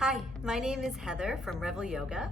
Hi, my name is Heather from Revel Yoga.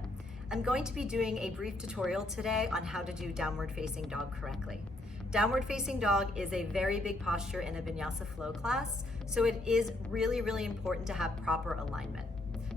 I'm going to be doing a brief tutorial today on how to do downward facing dog correctly. Downward facing dog is a very big posture in a Vinyasa flow class, so it is really, really important to have proper alignment.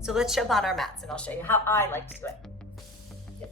So let's jump on our mats and I'll show you how I like to do it.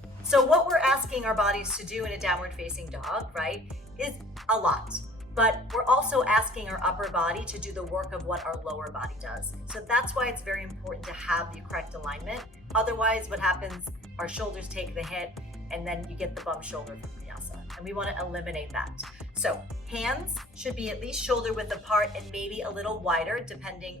So what we're asking our bodies to do in a downward facing dog, right, is a lot. But we're also asking our upper body to do the work of what our lower body does. So that's why it's very important to have the correct alignment. Otherwise, what happens, our shoulders take the hit and then you get the bum shoulder from Vinyasa. And we want to eliminate that. So hands should be at least shoulder width apart and maybe a little wider depending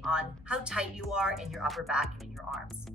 on how tight you are in your upper back and in your arms.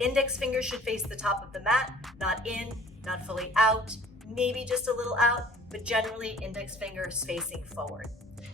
Index fingers should face the top of the mat, not in, not fully out, maybe just a little out, but generally index fingers facing forward.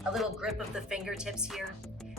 A little grip of the fingertips here.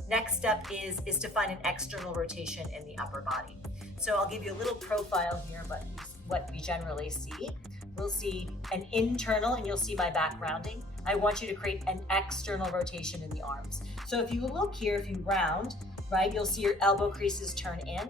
Next step is to find an external rotation in the upper body. So I'll give you a little profile here, but what we generally see. We'll see an internal, and you'll see my back rounding. I want you to create an external rotation in the arms. So if you look here, if you round, right, you'll see your elbow creases turn in,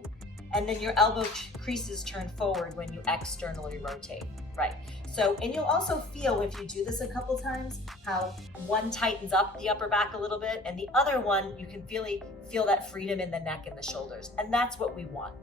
and then your elbow creases turn forward when you externally rotate, right? So, and you'll also feel if you do this a couple times, how one tightens up the upper back a little bit, and the other one, you can feel that freedom in the neck and the shoulders, and that's what we want.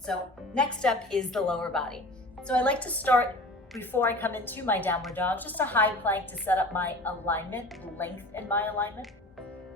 So next step is the lower body. So I like to start before I come into my downward dog, just a high plank to set up my alignment, length in my alignment,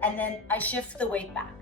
and then I shift the weight back.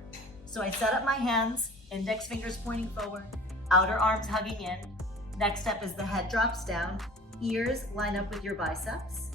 So I set up my hands, index fingers pointing forward, outer arms hugging in. Next step is the head drops down, ears line up with your biceps.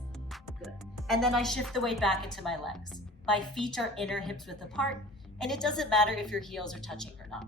Good. And then I shift the weight back into my legs. My feet are inner hips width apart, and it doesn't matter if your heels are touching or not.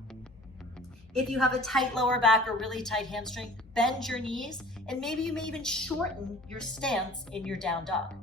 If you have a tight lower back or really tight hamstring, bend your knees, and maybe you may even shorten your stance in your down dog.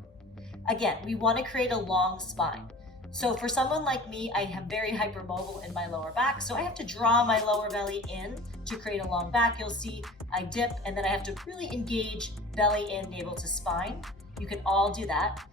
Again, we want to create a long spine. So for someone like me, I am very hypermobile in my lower back, so I have to draw my lower belly in to create a long back. You'll see I dip, and then I have to really engage belly in, navel to spine. You can all do that.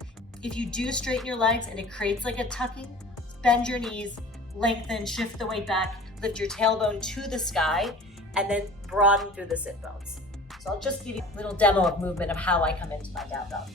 If you do straighten your legs and it creates like a tucking, bend your knees, lengthen, shift the weight back, lift your tailbone to the sky, and then broaden through the sit bones. So I'll just give you a little demo of movement of how I come into my down dog.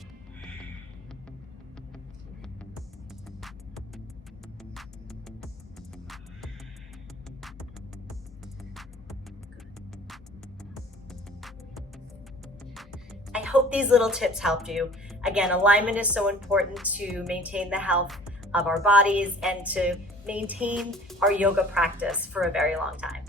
I hope these little tips helped you. Again, alignment is so important to maintain the health of our bodies and to maintain our yoga practice for a very long time.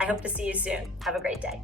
I hope to see you soon. Have a great day.